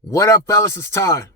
What up, fellas? It's Ty.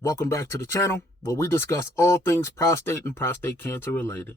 Welcome back to the channel where we discuss all things prostate and prostate cancer related.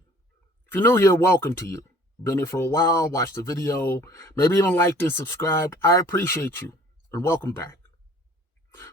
If you're new here, welcome to you. Been here for a while, watched the video, maybe even liked and subscribed. I appreciate you and welcome back.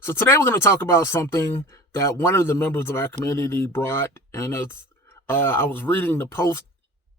So today we're going to talk about something that one of the members of our community brought, and as I was reading the post,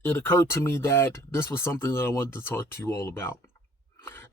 it occurred to me that this was something that I wanted to talk to you all about.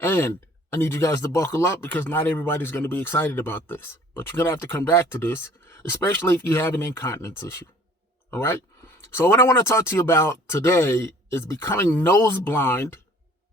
And I need you guys to buckle up because not everybody's going to be excited about this. But you're going to have to come back to this, especially if you have an incontinence issue. All right? So what I want to talk to you about today is becoming nose blind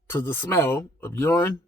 to the smell of urine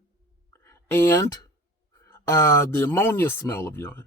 and the ammonia smell of urine.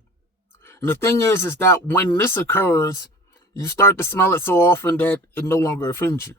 And the thing is that when this occurs, you start to smell it so often that it no longer offends you.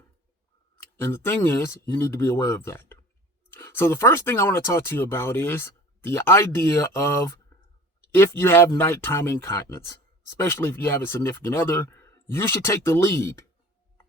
And the thing is, you need to be aware of that. So the first thing I want to talk to you about is the idea of if you have nighttime incontinence, especially if you have a significant other, you should take the lead.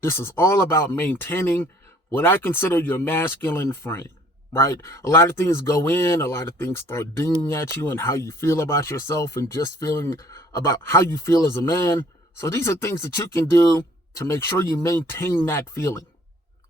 This is all about maintaining what I consider your masculine frame, right? A lot of things go in, a lot of things start dinging at you and how you feel about yourself and just feeling about how you feel as a man. So these are things that you can do to make sure you maintain that feeling.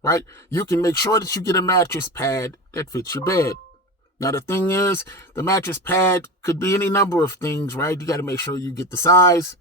Right? You can make sure that you get a mattress pad that fits your bed. Now, the thing is, the mattress pad could be any number of things, right? You got to make sure you get the size,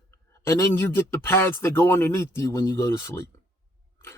and then you get the pads that go underneath you when you go to sleep.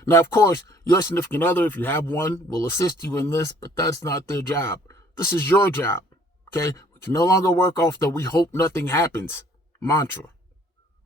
Now, of course, your significant other, if you have one, will assist you in this, but that's not their job. This is your job, okay? We can no longer work off the "we hope nothing happens" mantra.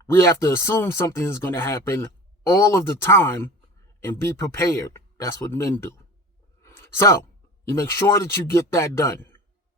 We have to assume something is going to happen all of the time and be prepared. That's what men do. So, you make sure that you get that done.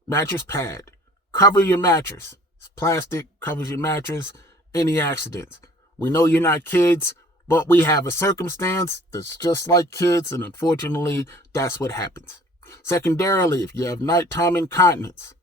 Mattress pad. Cover your mattress. It's plastic, covers your mattress. Any accidents. We know you're not kids, but we have a circumstance that's just like kids, and unfortunately, that's what happens. Secondarily, if you have nighttime incontinence,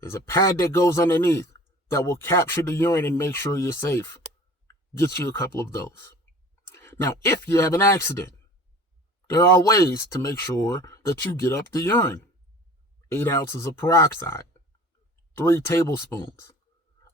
there's a pad that goes underneath that will capture the urine and make sure you're safe. Get you a couple of those. Now, if you have an accident, there are ways to make sure that you get up the urine. 8 ounces of peroxide, 3 tablespoons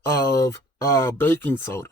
of baking soda,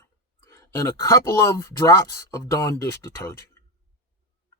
and a couple of drops of Dawn dish detergent.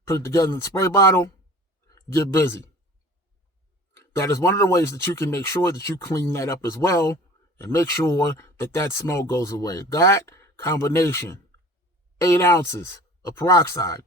Put it together in the spray bottle, get busy. That is one of the ways that you can make sure that you clean that up as well and make sure that that smell goes away. That combination, 8 ounces of peroxide,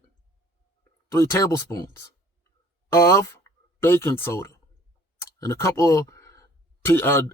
3 tablespoons of baking soda, and a couple of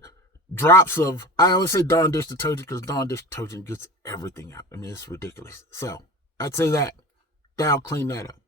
drops of, I always say Dawn dish detergent because Dawn dish detergent gets everything out. I mean, it's ridiculous. So I'd say that'll clean that up.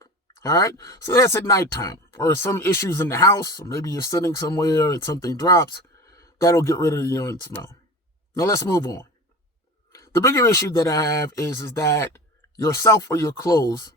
All right. So that's at nighttime, or some issues in the house, or maybe you're sitting somewhere and something drops. That'll get rid of the urine smell. Now let's move on. The bigger issue that I have is that yourself or your clothes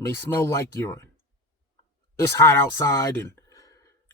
may smell like urine. It's hot outside and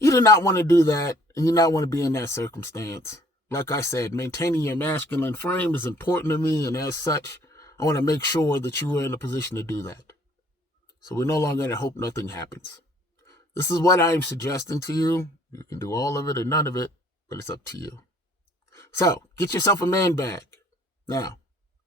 you do not want to do that, and you do not want to be in that circumstance. Like I said, maintaining your masculine frame is important to me, and as such, I want to make sure that you are in a position to do that. So we're no longer going to hope nothing happens. This is what I'm suggesting to you. You can do all of it or none of it, but it's up to you. So get yourself a man bag. Now,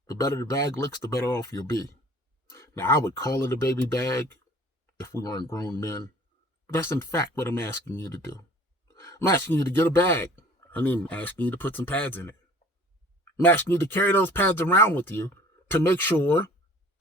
the better the bag looks, the better off you'll be. Now, I would call it a baby bag if we weren't grown men. But that's in fact what I'm asking you to do. I'm asking you to get a bag. I'm asking you to put some pads in it. I'm asking you to carry those pads around with you to make sure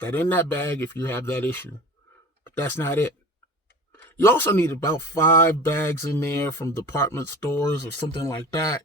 that in that bag, if you have that issue. But that's not it. You also need about 5 bags in there from department stores or something like that.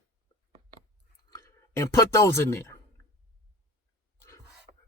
And put those in there.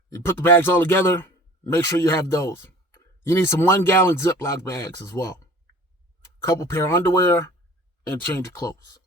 You put the bags all together. Make sure you have those. You need some 1-gallon Ziploc bags as well. A couple pair of underwear and change of clothes.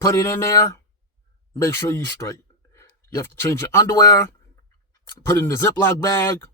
Put it in there. Make sure you're straight. You have to change your underwear, put it in the Ziploc bag,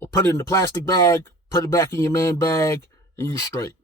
or put it in the plastic bag, put it back in your man bag, and you're straight.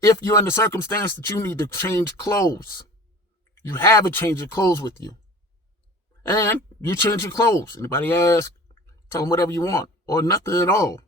If you're in the circumstance that you need to change clothes, you have a change of clothes with you. And you change your clothes. Anybody ask, tell them whatever you want, or nothing at all.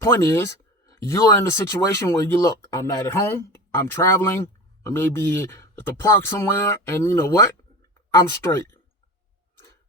Point is, you're in a situation where you look, I'm not at home, I'm traveling, or maybe at the park somewhere, and you know what? I'm straight.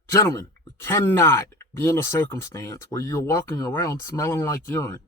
Gentlemen, we cannot be in a circumstance where you're walking around smelling like urine.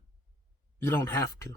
You don't have to.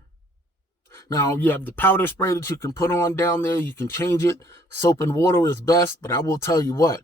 Now, you have the powder spray that you can put on down there. You can change it. Soap and water is best, but I will tell you what.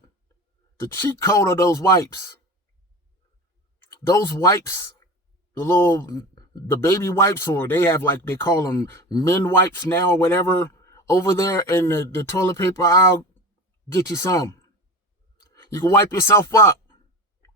The cheat code of those wipes, the baby wipes, or they have they call them men wipes now or whatever, over there in the toilet paper aisle, get you some. You can wipe yourself up,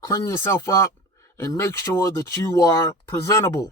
clean yourself up, and make sure that you are presentable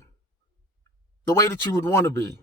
the way that you would want to be.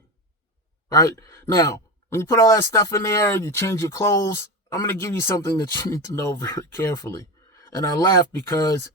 Right? Now, when you put all that stuff in there, you change your clothes, I'm going to give you something that you need to know very carefully. And I laugh because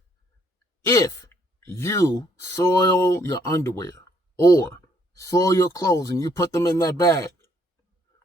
if you soil your underwear or soil your clothes and you put them in that bag,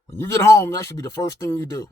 when you get home, that should be the first thing you do.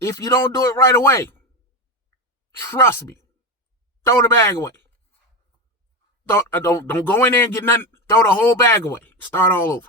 If you don't do it right away, trust me, throw the bag away. Don't go in there and get nothing. Throw the whole bag away. Start all over.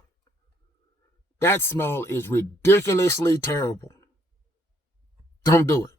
That smell is ridiculously terrible. Don't do it.